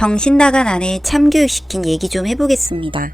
정신 나간 아내 참교육시킨 얘기 좀 해보겠습니다.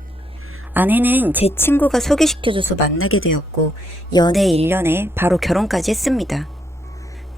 아내는 제 친구가 소개시켜줘서 만나게 되었고 연애 1년에 바로 결혼까지 했습니다.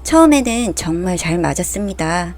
처음에는 정말 잘 맞았습니다.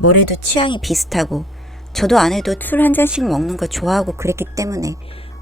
뭐래도 취향이 비슷하고 저도 아내도 술 한 잔씩 먹는 거 좋아하고 그랬기 때문에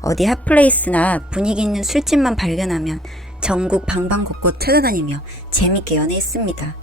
어디 핫플레이스나 분위기 있는 술집만 발견하면 전국 방방곡곡 찾아다니며 재밌게 연애했습니다.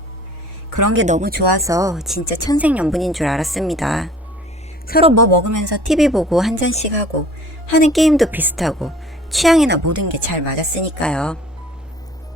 그런 게 너무 좋아서 진짜 천생연분인 줄 알았습니다. 서로 뭐 먹으면서 TV 보고 한 잔씩 하고 하는 게임도 비슷하고 취향이나 모든 게 잘 맞았으니까요.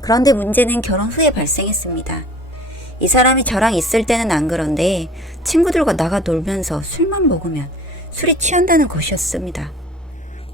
그런데 문제는 결혼 후에 발생했습니다. 이 사람이 저랑 있을 때는 안 그런데 친구들과 나가 놀면서 술만 먹으면 술이 취한다는 것이었습니다.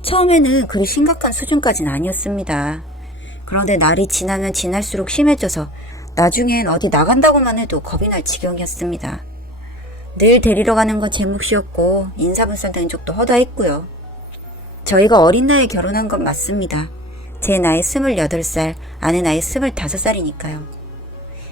처음에는 그리 심각한 수준까지는 아니었습니다. 그런데 날이 지나면 지날수록 심해져서 나중엔 어디 나간다고만 해도 겁이 날 지경이었습니다. 늘 데리러 가는 건 제 몫이었고 인사분산 된 적도 허다했고요. 저희가 어린 나이에 결혼한 건 맞습니다. 제 나이 28살, 아내 나이 25살이니까요.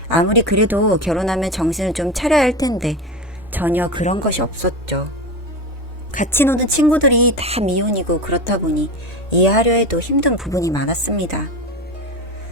아무리 그래도 결혼하면 정신을 좀 차려야 할 텐데 전혀 그런 것이 없었죠. 같이 노는 친구들이 다 미혼이고 그렇다 보니 이해하려 해도 힘든 부분이 많았습니다.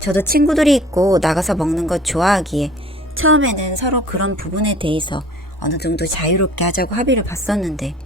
저도 친구들이 있고 나가서 먹는 것 좋아하기에 처음에는 서로 그런 부분에 대해서 어느 정도 자유롭게 하자고 합의를 봤었는데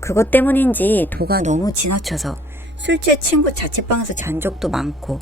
그것 때문인지 도가 너무 지나쳐서 술 취해 친구 자취방에서 잔 적도 많고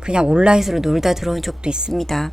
그냥 온라인으로 놀다 들어온 적도 있습니다.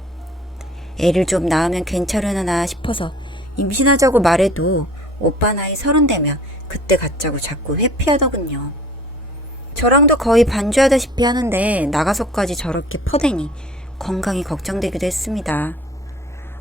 애를 좀 낳으면 괜찮으려나 싶어서 임신하자고 말해도 오빠 나이 30 되면 그때 갖자고 자꾸 회피하더군요. 저랑도 거의 반주하다시피 하는데 나가서까지 저렇게 퍼대니 건강이 걱정되기도 했습니다.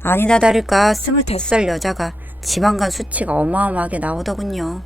아니나 다를까 25살 여자가 지방간 수치가 어마어마하게 나오더군요.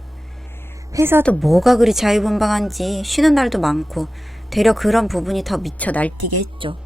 회사도 뭐가 그리 자유분방한지 쉬는 날도 많고 되려 그런 부분이 더 미쳐 날뛰게 했죠.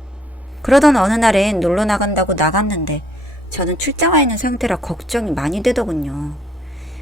그러던 어느 날엔 놀러 나간다고 나갔는데 저는 출장와 있는 상태라 걱정이 많이 되더군요.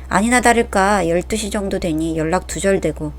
아니나 다를까 12시 정도 되니 연락 두절되고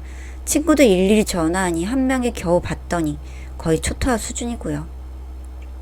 친구들 일일이 전화하니 한 명에 겨우 받더니 거의 초토화 수준이고요.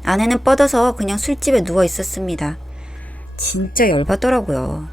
아내는 뻗어서 그냥 술집에 누워 있었습니다. 진짜 열받더라고요.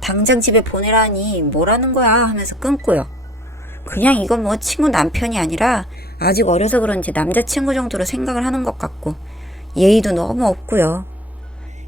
당장 집에 보내라니 뭐라는 거야 하면서 끊고요. 그냥 이건 뭐 친구 남편이 아니라 아직 어려서 그런지 남자친구 정도로 생각을 하는 것 같고 예의도 너무 없고요.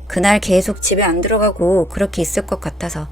그날 계속 집에 안 들어가고 그렇게 있을 것 같아서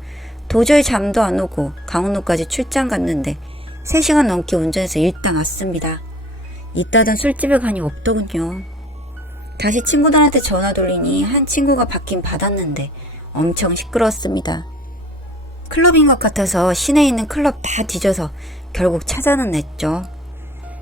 도저히 잠도 안 오고 강원도까지 출장 갔는데 3시간 넘게 운전해서 일당 왔습니다. 이따던 술집에 가니 없더군요. 다시 친구들한테 전화 돌리니 한 친구가 받긴 받았는데 엄청 시끄러웠습니다. 클럽인 것 같아서 시내에 있는 클럽 다 뒤져서 결국 찾아는 냈죠.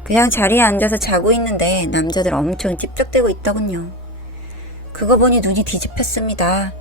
그냥 자리에 앉아서 자고 있는데 남자들 엄청 찝쩍대고 있더군요. 그거 보니 눈이 뒤집혔습니다.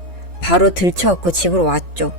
바로 들쳐업고 집으로 왔죠.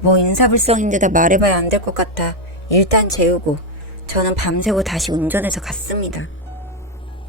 뭐 인사불성인데다 말해봐야 안 될 것 같아 일단 재우고 저는 밤새고 다시 운전해서 갔습니다.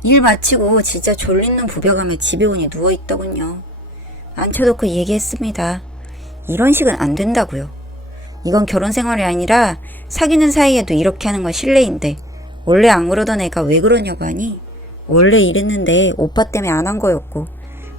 일 마치고 진짜 졸린 눈 부벼가며 집에 오니 누워있더군요. 앉혀놓고 얘기했습니다. 이런 식은 안 된다고요. 이건 결혼생활이 아니라 사귀는 사이에도 이렇게 하는 건 실례인데 원래 안 그러던 애가 왜 그러냐고 하니 원래 이랬는데 오빠 때문에 안 한 거였고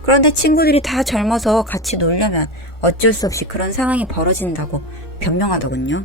그런데 친구들이 다 젊어서 같이 놀려면 어쩔 수 없이 그런 상황이 벌어진다고 변명하더군요.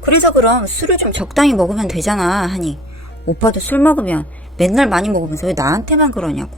그래서 그럼 술을 좀 적당히 먹으면 되잖아 하니 오빠도 술 먹으면 맨날 많이 먹으면서 왜 나한테만 그러냐고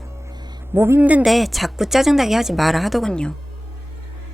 몸 힘든데 자꾸 짜증나게 하지 마라 하더군요.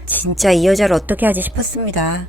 진짜 이 여자를 어떻게 하지 싶었습니다.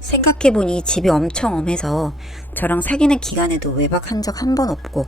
생각해보니 집이 엄청 엄해서 저랑 사귀는 기간에도 외박한 적 한 번 없고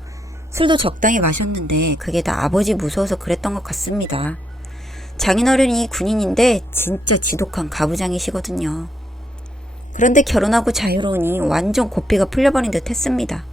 술도 적당히 마셨는데 그게 다 아버지 무서워서 그랬던 것 같습니다. 장인어른이 군인인데 진짜 지독한 가부장이시거든요. 그런데 결혼하고 자유로우니 완전 고삐가 풀려버린 듯 했습니다.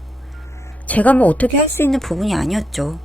제가 뭐 어떻게 할 수 있는 부분이 아니었죠.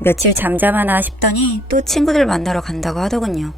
며칠 잠잠하나 싶더니 또 친구들 만나러 간다고 하더군요.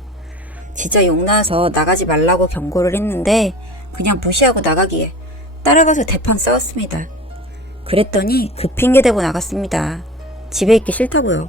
진짜 욕나서 나가지 말라고 경고를 했는데 그냥 무시하고 나가기에 따라가서 대판 싸웠습니다. 그랬더니 그 핑계 대고 나갔습니다. 집에 있기 싫다고요.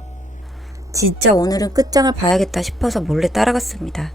진짜 오늘은 끝장을 봐야겠다 싶어서 몰래 따라갔습니다.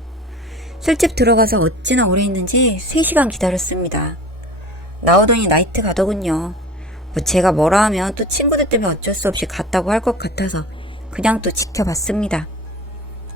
술집 들어가서 어찌나 오래 있는지 3시간 기다렸습니다. 나오더니 나이트 가더군요. 뭐 제가 뭐라 하면 또 친구들 때문에 어쩔 수 없이 갔다고 할 것 같아서 그냥 또 지켜봤습니다.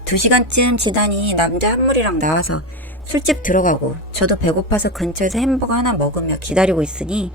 2시간쯤 지나니 남자 한 무리랑 나와서 술집 들어가고 저도 배고파서 근처에서 햄버거 하나 먹으며 기다리고 있으니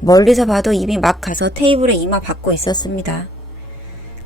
멀리서 봐도 이미 막 가서 테이블에 이마 받고 있었습니다.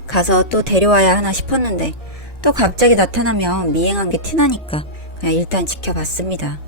가서 또 데려와야 하나 싶었는데 또 갑자기 나타나면 미행한 게 티나니까 그냥 일단 지켜봤습니다.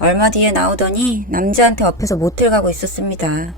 얼마 뒤에 나오더니 남자한테 업혀서 모텔 가고 있었습니다.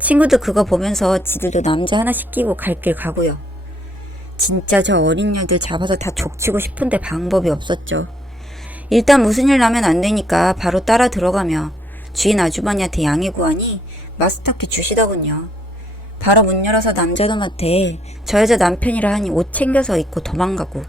친구도 그거 보면서 지들도 남자 하나씩 끼고 갈 길 가고요. 진짜 저 어린 년들 잡아서 다 족치고 싶은데 방법이 없었죠. 일단 무슨 일 나면 안 되니까 바로 따라 들어가며 주인 아주머니한테 양해 구하니 마스터키 주시더군요. 바로 문 열어서 남자놈한테 저 여자 남편이라 하니 옷 챙겨서 입고 도망가고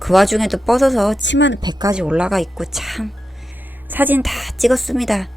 그 와중에도 뻗어서 치마는 배까지 올라가 있고 참 사진 다 찍었습니다.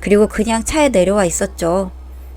그리고 그냥 차에 내려와 있었죠.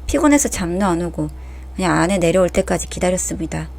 피곤해서 잠도 안 오고 그냥 안에 내려올 때까지 기다렸습니다.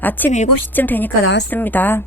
아침 7시쯤 되니까 나왔습니다.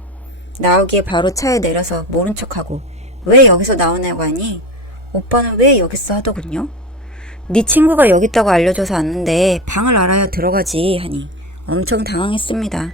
나오기에 바로 차에 내려서 모른 척하고 왜 여기서 나오냐고 하니 오빠는 왜 여기 있어 하더군요. 네 친구가 여기 있다고 알려줘서 왔는데 방을 알아야 들어가지 하니 엄청 당황했습니다.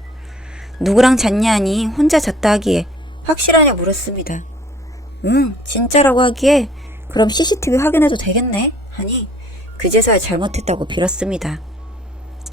누구랑 잤냐 하니 혼자 잤다 하기에 확실하냐 물었습니다. 응 진짜라고 하기에 그럼 CCTV 확인해도 되겠네 하니 그제서야 잘못했다고 빌었습니다.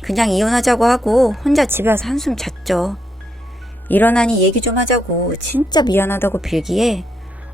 그냥 이혼하자고 하고 혼자 집에 와서 한숨 잤죠. 일어나니 얘기 좀 하자고 진짜 미안하다고 빌기에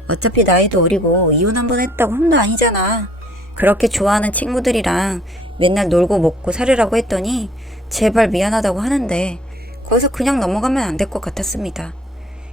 어차피 나이도 어리고 이혼 한번 했다고 흠도 아니잖아. 그렇게 좋아하는 친구들이랑 맨날 놀고 먹고 살으라고 했더니 제발 미안하다고 하는데 거기서 그냥 넘어가면 안 될 것 같았습니다.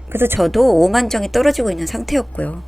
그래서 저도 오만정이 떨어지고 있는 상태였고요.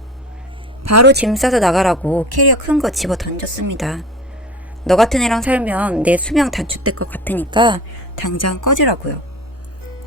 바로 짐 싸서 나가라고 캐리어 큰 거 집어 던졌습니다. 너 같은 애랑 살면 내 수명 단축될 것 같으니까 당장 꺼지라고요.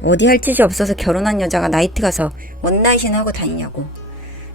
어디 할 짓이 없어서 결혼한 여자가 나이트 가서 원나잇이나 하고 다니냐고.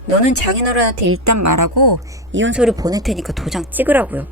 너는 장인어른한테 일단 말하고 이혼 서류 보낼 테니까 도장 찍으라고요.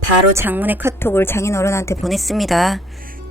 바로 장문의 카톡을 장인어른한테 보냈습니다.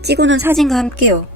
찍어놓은 사진과 함께요.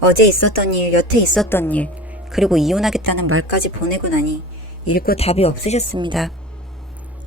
어제 있었던 일, 여태 있었던 일, 그리고 이혼하겠다는 말까지 보내고 나니 읽고 답이 없으셨습니다.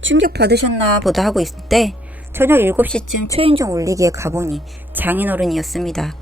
충격 받으셨나 보다 하고 있을 때 저녁 7시쯤 초인종 울리기에 가보니 장인어른이었습니다.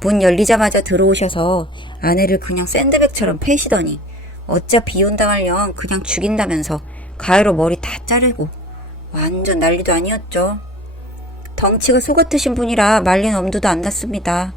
문 열리자마자 들어오셔서 아내를 그냥 샌드백처럼 패시더니 어차피 이혼당하려면 그냥 죽인다면서 가위로 머리 다 자르고 완전 난리도 아니었죠. 덩치가 속같으신 분이라 말린 엄두도 안 났습니다.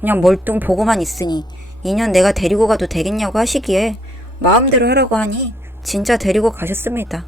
그냥 멀뚱 보고만 있으니 2년 내가 데리고 가도 되겠냐고 하시기에 마음대로 하라고 하니 진짜 데리고 가셨습니다.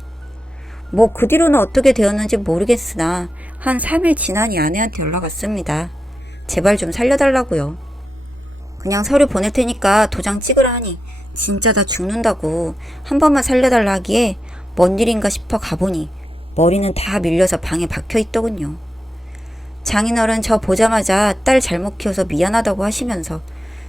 뭐 그 뒤로는 어떻게 되었는지 모르겠으나 한 3일 지나니 아내한테 연락 왔습니다. 제발 좀 살려달라고요. 그냥 서류 보낼 테니까 도장 찍으라 하니 진짜 다 죽는다고 한 번만 살려달라 하기에 뭔 일인가 싶어 가보니 머리는 다 밀려서 방에 박혀있더군요. 장인어른 저 보자마자 딸 잘못 키워서 미안하다고 하시면서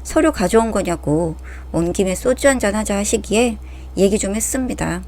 서류 가져온 거냐고 온 김에 소주 한잔 하자 하시기에 얘기 좀 했습니다.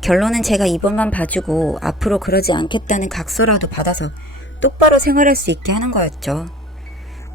결론은 제가 이번만 봐주고 앞으로 그러지 않겠다는 각서라도 받아서 똑바로 생활할 수 있게 하는 거였죠.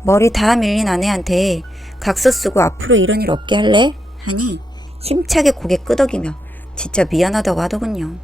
머리 다 밀린 아내한테 각서 쓰고 앞으로 이런 일 없게 할래? 하니 힘차게 고개 끄덕이며 진짜 미안하다고 하더군요.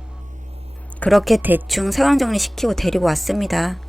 그렇게 대충 상황 정리시키고 데리고 왔습니다.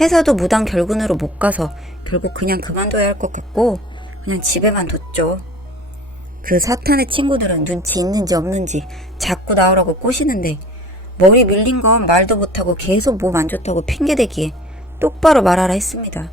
회사도 무단 결근으로 못 가서 결국 그냥 그만둬야 할 것 같고 그냥 집에만 뒀죠. 그 사탄의 친구들은 눈치 있는지 없는지 자꾸 나오라고 꼬시는데 머리 밀린 건 말도 못하고 계속 몸 안 좋다고 핑계대기에 똑바로 말하라 했습니다.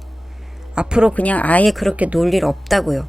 앞으로 그냥 아예 그렇게 놀 일 없다고요.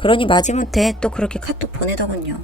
그러니 마지못해 또 그렇게 카톡 보내더군요.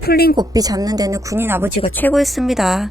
풀린 고삐 잡는 데는 군인 아버지가 최고였습니다.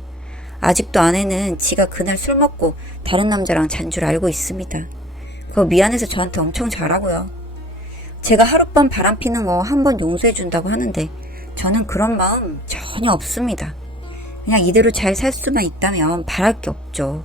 아직도 아내는 지가 그날 술 먹고 다른 남자랑 잔 줄 알고 있습니다. 그거 미안해서 저한테 엄청 잘하고요. 제가 하룻밤 바람 피는 거 한 번 용서해준다고 하는데 저는 그런 마음 전혀 없습니다. 그냥 이대로 잘 살 수만 있다면 바랄 게 없죠.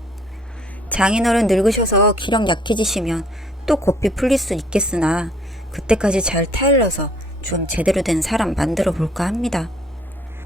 장인어른 늙으셔서 기력 약해지시면 또 고삐 풀릴 수 있겠으나 그때까지 잘 타일러서 좀 제대로 된 사람 만들어 볼까 합니다.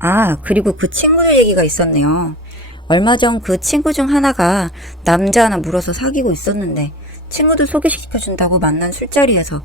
아, 그리고 그 친구들 얘기가 있었네요. 얼마 전 그 친구 중 하나가 남자 하나 물어서 사귀고 있었는데 친구들 소개시켜준다고 만난 술자리에서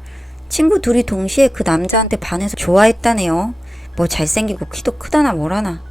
친구 둘이 동시에 그 남자한테 반해서 좋아했다네요. 뭐 잘생기고 키도 크다나 뭐라나.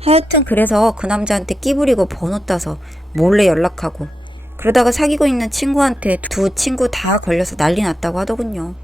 하여튼 그래서 그 남자한테 끼부리고 번호 따서 몰래 연락하고 그러다가 사귀고 있는 친구한테 두 친구 다 걸려서 난리 났다고 하더군요.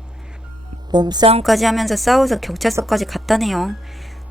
몸싸움까지 하면서 싸워서 경찰서까지 갔다네요.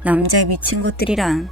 남자에 미친 것들이란.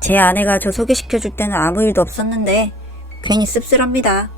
제 아내가 저 소개시켜줄 때는 아무 일도 없었는데 괜히 씁쓸합니다.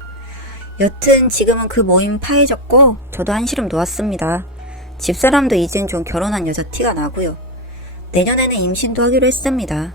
여튼 지금은 그 모임 파해졌고 저도 한시름 놓았습니다. 집사람도 이젠 좀 결혼한 여자 티가 나고요. 내년에는 임신도 하기로 했습니다.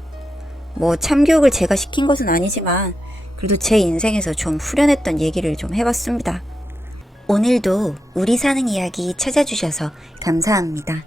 뭐 참교육을 제가 시킨 것은 아니지만 그래도 제 인생에서 좀 후련했던 얘기를 좀 해봤습니다. 오늘도 우리 사는 이야기 찾아주셔서 감사합니다.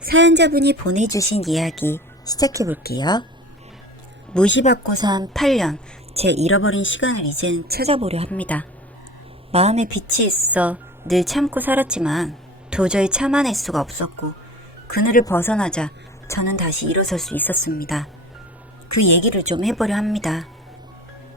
사연자분이 보내주신 이야기 시작해볼게요. 무시받고 산 8년, 제 잃어버린 시간을 이젠 찾아보려 합니다. 마음에 빛이 있어 늘 참고 살았지만 도저히 참아낼 수가 없었고 그늘을 벗어나자 저는 다시 일어설 수 있었습니다. 그 얘기를 좀 해보려 합니다.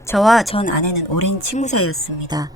저와 전 아내는 오랜 친구 사이였습니다.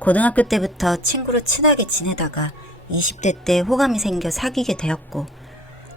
고등학교 때부터 친구로 친하게 지내다가 20대 때 호감이 생겨 사귀게 되었고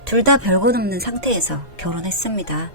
둘 다 별것 없는 상태에서 결혼했습니다.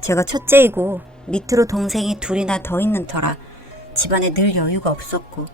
제가 첫째이고 밑으로 동생이 둘이나 더 있는 터라 집안에 늘 여유가 없었고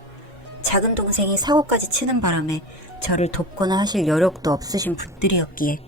작은 동생이 사고까지 치는 바람에 저를 돕거나 하실 여력도 없으신 분들이었기에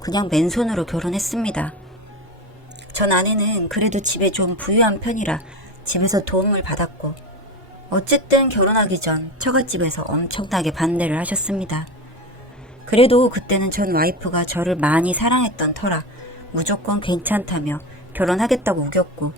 그냥 맨손으로 결혼했습니다. 전 아내는 그래도 집에 좀 부유한 편이라 집에서 도움을 받았고 어쨌든 결혼하기 전 처갓집에서 엄청나게 반대를 하셨습니다. 그래도 그때는 전 와이프가 저를 많이 사랑했던 터라 무조건 괜찮다며 결혼하겠다고 우겼고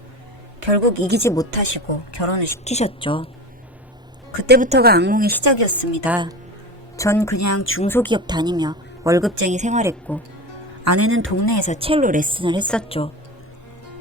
결국 이기지 못하시고 결혼을 시키셨죠. 그때부터가 악몽의 시작이었습니다. 전 그냥 중소기업 다니며 월급쟁이 생활했고 아내는 동네에서 첼로 레슨을 했었죠.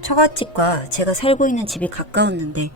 처갓집과 제가 살고 있는 집이 가까웠는데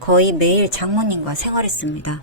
거의 매일 장모님과 생활했습니다.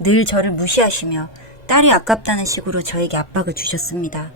늘 저를 무시하시며 딸이 아깝다는 식으로 저에게 압박을 주셨습니다.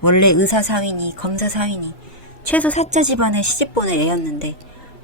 원래 의사 사위니 검사 사위니 최소 사자 집안에 시집 보낼 애였는데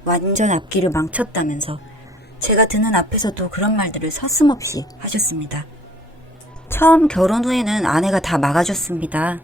완전 앞길을 망쳤다면서 제가 듣는 앞에서도 그런 말들을 서슴없이 하셨습니다. 처음 결혼 후에는 아내가 다 막아줬습니다.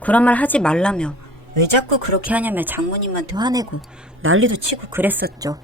그런 말 하지 말라며 왜 자꾸 그렇게 하냐며 장모님한테 화내고 난리도 치고 그랬었죠.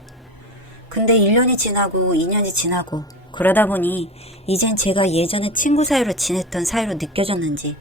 근데 1년이 지나고 2년이 지나고 그러다 보니 이젠 제가 예전에 친구 사이로 지냈던 사이로 느껴졌는지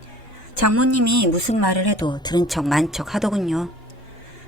장모님이 무슨 말을 해도 들은 척 만 척 하더군요.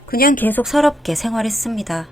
그냥 계속 서럽게 생활했습니다.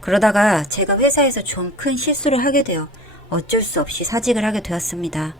그러다가 제가 회사에서 좀 큰 실수를 하게 되어 어쩔 수 없이 사직을 하게 되었습니다.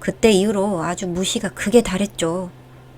그때 이후로 아주 무시가 극에 달했죠.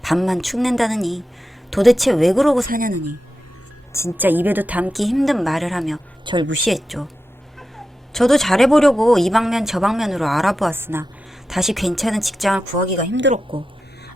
밥만 축낸다느니 도대체 왜 그러고 사냐느니 진짜 입에도 담기 힘든 말을 하며 절 무시했죠. 저도 잘해보려고 이 방면 저 방면으로 알아보았으나 다시 괜찮은 직장을 구하기가 힘들었고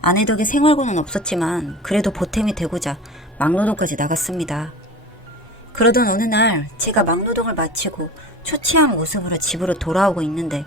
아내 덕에 생활고는 없었지만 그래도 보탬이 되고자 막노동까지 나갔습니다. 그러던 어느 날 제가 막노동을 마치고 초췌한 모습으로 집으로 돌아오고 있는데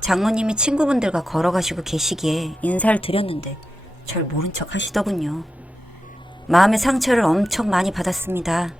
장모님이 친구분들과 걸어가시고 계시기에 인사를 드렸는데 절 모른 척 하시더군요. 마음의 상처를 엄청 많이 받았습니다.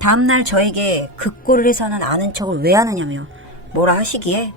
다음날 저에게 극고를 해서는 아는 척을 왜 하느냐며 뭐라 하시기에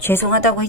죄송하다고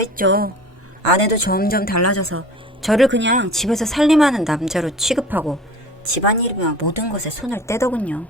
했죠. 아내도 점점 달라져서 저를 그냥 집에서 살림하는 남자로 취급하고 집안일이며 모든 것에 손을 떼더군요.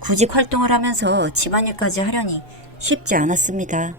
구직 활동을 하면서 집안일까지 하려니 쉽지 않았습니다.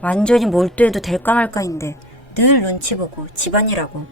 완전히 몰두해도 될까 말까인데 늘 눈치 보고 집안일하고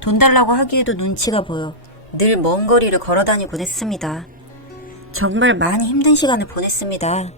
돈 달라고 하기에도 눈치가 보여 늘 먼 거리를 걸어다니곤 했습니다. 정말 많이 힘든 시간을 보냈습니다.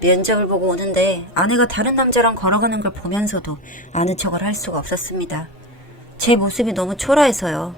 면접을 보고 오는데 아내가 다른 남자랑 걸어가는 걸 보면서도 아는 척을 할 수가 없었습니다. 제 모습이 너무 초라해서요.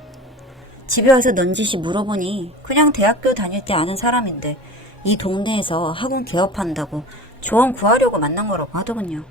집에 와서 넌지시 물어보니 그냥 대학교 다닐 때 아는 사람인데 이 동네에서 학원 개업한다고 조언 구하려고 만난 거라고 하더군요.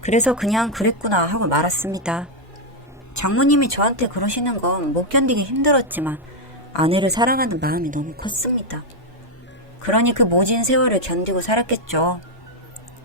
그래서 그냥 그랬구나 하고 말았습니다. 장모님이 저한테 그러시는 건 못 견디기 힘들었지만 아내를 사랑하는 마음이 너무 컸습니다. 그러니 그 모진 세월을 견디고 살았겠죠.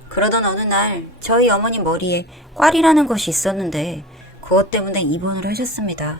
그러던 어느 날 저희 어머니 머리에 꽈리라는 것이 있었는데 그것 때문에 입원을 하셨습니다.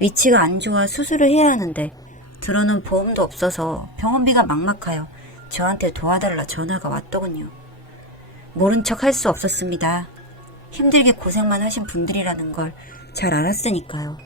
위치가 안 좋아 수술을 해야 하는데 들어놓은 보험도 없어서 병원비가 막막하여 저한테 도와달라 전화가 왔더군요. 모른 척 할 수 없었습니다. 힘들게 고생만 하신 분들이라는 걸 잘 알았으니까요.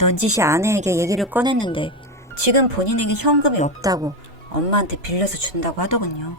넌지시 아내에게 얘기를 꺼냈는데 지금 본인에게 현금이 없다고 엄마한테 빌려서 준다고 하더군요.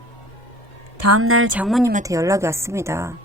다음날 장모님한테 연락이 왔습니다.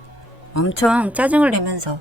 엄청 짜증을 내면서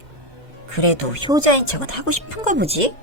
그래도 효자인 척은 하고 싶은가 보지?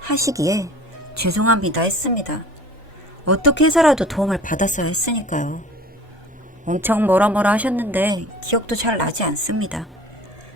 하시기에 죄송합니다 했습니다. 어떻게 해서라도 도움을 받았어야 했으니까요. 엄청 뭐라 하셨는데 기억도 잘 나지 않습니다.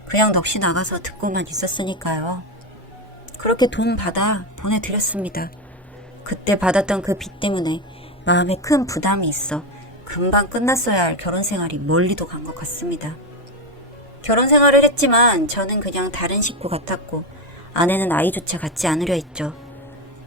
그냥 넋이 나가서 듣고만 있었으니까요. 그렇게 돈 받아 보내드렸습니다. 그때 받았던 그 빚 때문에 마음에 큰 부담이 있어 금방 끝났어야 할 결혼 생활이 멀리도 간 것 같습니다. 결혼 생활을 했지만 저는 그냥 다른 식구 같았고 아내는 아이조차 갖지 않으려 했죠.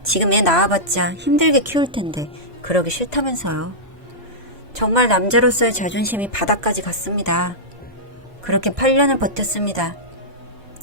지금 애 낳아봤자 힘들게 키울 텐데 그러기 싫다면서요. 정말 남자로서의 자존심이 바닥까지 갔습니다. 그렇게 8년을 버텼습니다.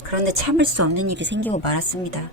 그런데 참을 수 없는 일이 생기고 말았습니다.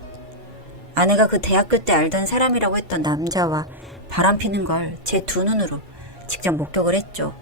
아내가 그 대학교 때 알던 사람이라고 했던 남자와 바람피는 걸 제 두 눈으로 직접 목격을 했죠.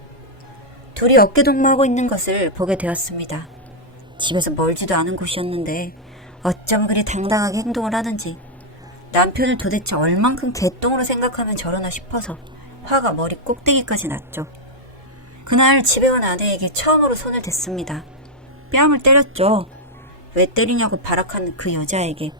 둘이 어깨동무하고 있는 것을 보게 되었습니다. 집에서 멀지도 않은 곳이었는데 어쩜 그리 당당하게 행동을 하는지 남편을 도대체 얼만큼 개똥으로 생각하면 저러나 싶어서 화가 머리 꼭대기까지 났죠. 그날 집에 온 아내에게 처음으로 손을 댔습니다. 뺨을 때렸죠. 왜 때리냐고 발악한 그 여자에게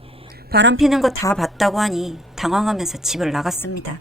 바람피는 거 다 봤다고 하니 당황하면서 집을 나갔습니다.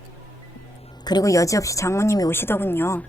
그리고 여지없이 장모님이 오시더군요.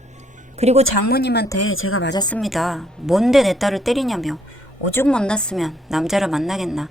그리고 장모님한테 제가 맞았습니다. 뭔데 내 딸을 때리냐며 오죽 못났으면 남자를 만나겠나.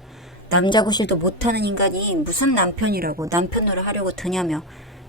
남자 구실도 못하는 인간이 무슨 남편이라고 남편 노릇 하려고 드냐며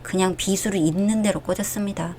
그냥 비수를 있는 대로 꽂았습니다.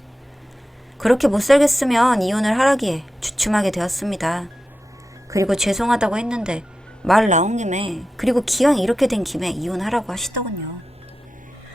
그렇게 못 살겠으면 이혼을 하라기에 주춤하게 되었습니다. 그리고 죄송하다고 했는데 말 나온 김에 그리고 기왕 이렇게 된 김에 이혼하라고 하시더군요.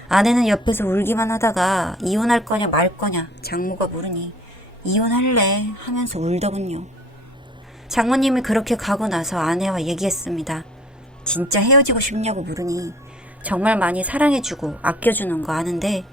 아내는 옆에서 울기만 하다가 이혼할 거냐 말 거냐 장모가 물으니 이혼할래 하면서 울더군요. 장모님이 그렇게 가고 나서 아내와 얘기했습니다. 진짜 헤어지고 싶냐고 물으니 정말 많이 사랑해주고 아껴주는 거 아는데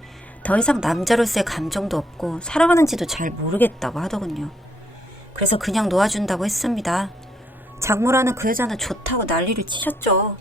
더 이상 남자로서의 감정도 없고 사랑하는지도 잘 모르겠다고 하더군요. 그래서 그냥 놓아준다고 했습니다. 장모라는 그 여자는 좋다고 난리를 치셨죠.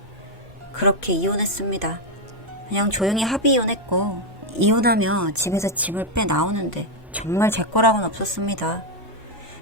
그렇게 이혼했습니다. 그냥 조용히 합의 이혼했고 이혼하며 집에서 짐을 빼 나오는데 정말 제 거라고는 없었습니다.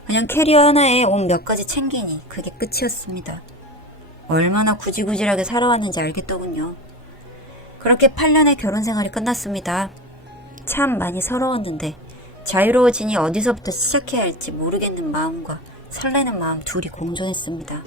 그냥 캐리어 하나에 옷 몇 가지 챙기니 그게 끝이었습니다. 얼마나 구질구질하게 살아왔는지 알겠더군요. 그렇게 8년의 결혼 생활이 끝났습니다. 참 많이 서러웠는데 자유로워지니 어디서부터 시작해야 할지 모르겠는 마음과 설레는 마음 둘이 공존했습니다.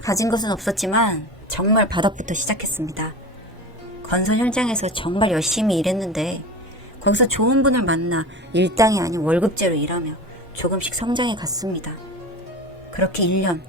가진 것은 없었지만 정말 바닥부터 시작했습니다. 건설 현장에서 정말 열심히 일했는데 거기서 좋은 분을 만나 일당이 아닌 월급제로 일하며 조금씩 성장해 갔습니다. 그렇게 1년,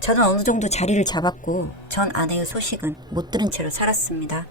저는 어느 정도 자리를 잡았고 전 아내의 소식은 못 들은 채로 살았습니다.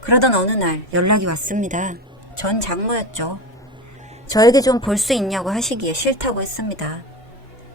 그러던 어느 날 연락이 왔습니다. 전 장모였죠. 저에게 좀 볼 수 있냐고 하시기에 싫다고 했습니다.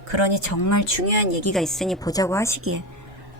그러니 정말 중요한 얘기가 있으니 보자고 하시기에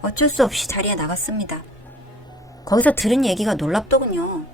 어쩔 수 없이 자리에 나갔습니다. 거기서 들은 얘기가 놀랍더군요.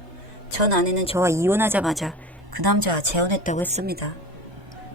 전 아내는 저와 이혼하자마자 그 남자와 재혼했다고 했습니다.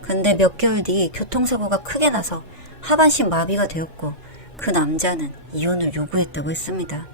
근데 몇 개월 뒤 교통사고가 크게 나서 하반신 마비가 되었고 그 남자는 이혼을 요구했다고 했습니다.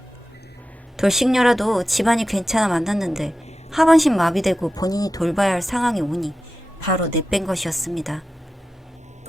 돌싱녀라도 집안이 괜찮아 만났는데 하반신 마비되고 본인이 돌봐야 할 상황이 오니 바로 내뺀 것이었습니다.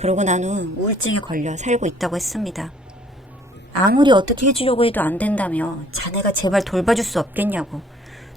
그러고 난 후 우울증에 걸려 살고 있다고 했습니다. 아무리 어떻게 해주려고 해도 안 된다며 자네가 제발 돌봐줄 수 없겠냐고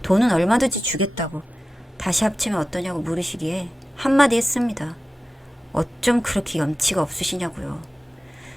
돈은 얼마든지 주겠다고 다시 합치면 어떠냐고 물으시기에 한마디 했습니다. 어쩜 그렇게 염치가 없으시냐고요.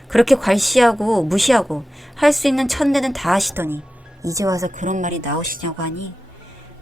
그렇게 괄시하고 무시하고 할 수 있는 천대는 다 하시더니 이제 와서 그런 말이 나오시냐고 하니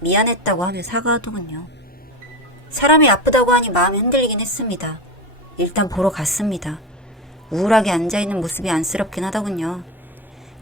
미안했다고 하며 사과하더군요. 사람이 아프다고 하니 마음이 흔들리긴 했습니다. 일단 보러 갔습니다. 우울하게 앉아있는 모습이 안쓰럽긴 하더군요.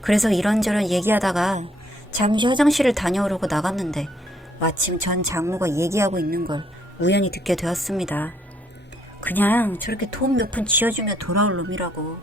그래서 이런저런 얘기하다가 잠시 화장실을 다녀오려고 나갔는데 마침 전 장모가 얘기하고 있는 걸 우연히 듣게 되었습니다. 그냥 저렇게 돈 몇 푼 쥐어주며 돌아올 놈이라고.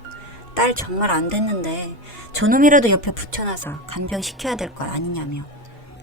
딸 정말 안 됐는데 저놈이라도 옆에 붙여놔서 간병시켜야 될 것 아니냐며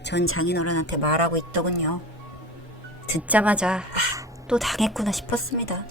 전 장인어른한테 말하고 있더군요. 듣자마자 또 당했구나 싶었습니다.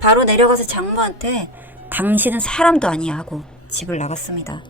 바로 내려가서 장모한테 당신은 사람도 아니야 하고 집을 나갔습니다.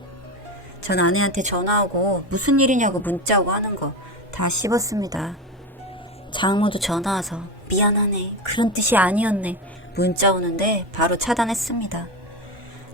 전 아내한테 전화하고 무슨 일이냐고 문자하고 하는 거 다 씹었습니다. 장모도 전화와서 미안하네. 그런 뜻이 아니었네. 문자 오는데 바로 차단했습니다.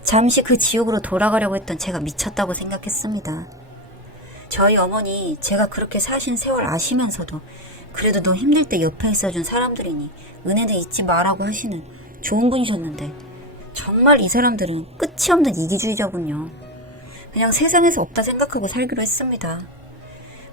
잠시 그 지옥으로 돌아가려고 했던 제가 미쳤다고 생각했습니다. 저희 어머니 제가 그렇게 사신 세월 아시면서도 그래도 너 힘들 때 옆에 있어준 사람들이니 은혜는 잊지 마라고 하시는 좋은 분이셨는데 정말 이 사람들은 끝이 없는 이기주의자군요. 그냥 세상에서 없다 생각하고 살기로 했습니다.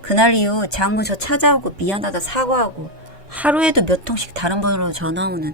그날 이후 장모 저 찾아오고 미안하다 사과하고 하루에도 몇 통씩 다른 번호로 전화오는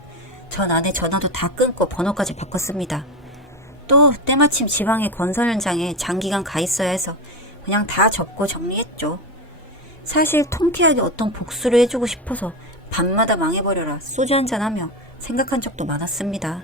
전 아내 전화도 다 끊고 번호까지 바꿨습니다. 또 때마침 지방의 건설 현장에 장기간 가 있어야 해서 그냥 다 접고 정리했죠. 사실 통쾌하게 어떤 복수를 해주고 싶어서 밤마다 망해버려라 소주 한잔하며 생각한 적도 많았습니다.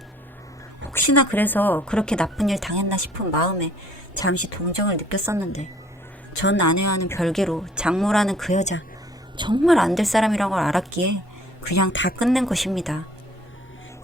혹시나 그래서 그렇게 나쁜 일 당했나 싶은 마음에 잠시 동정을 느꼈었는데 전 아내와는 별개로 장모라는 그 여자 정말 안 될 사람이란 걸 알았기에 그냥 다 끝낸 것입니다.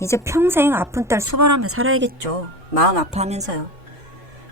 이제 평생 아픈 딸 수발하며 살아야겠죠. 마음 아파하면서요.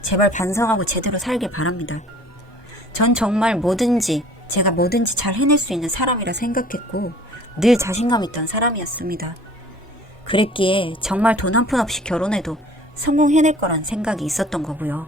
제발 반성하고 제대로 살길 바랍니다. 전 정말 제가 뭐든지 잘 해낼 수 있는 사람이라 생각했고 늘 자신감 있던 사람이었습니다. 그랬기에 정말 돈 한 푼 없이 결혼해도 성공해낼 거란 생각이 있었던 거고요.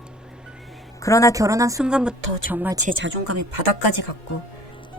그러나 결혼한 순간부터 정말 제 자존감이 바닥까지 갔고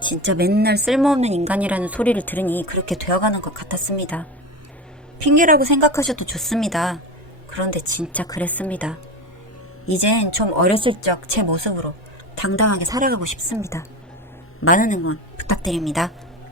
진짜 맨날 쓸모없는 인간이라는 소리를 들으니 그렇게 되어가는 것 같았습니다. 핑계라고 생각하셔도 좋습니다. 그런데 진짜 그랬습니다. 이젠 좀 어렸을 적 제 모습으로 당당하게 살아가고 싶습니다. 많은 응원 부탁드립니다.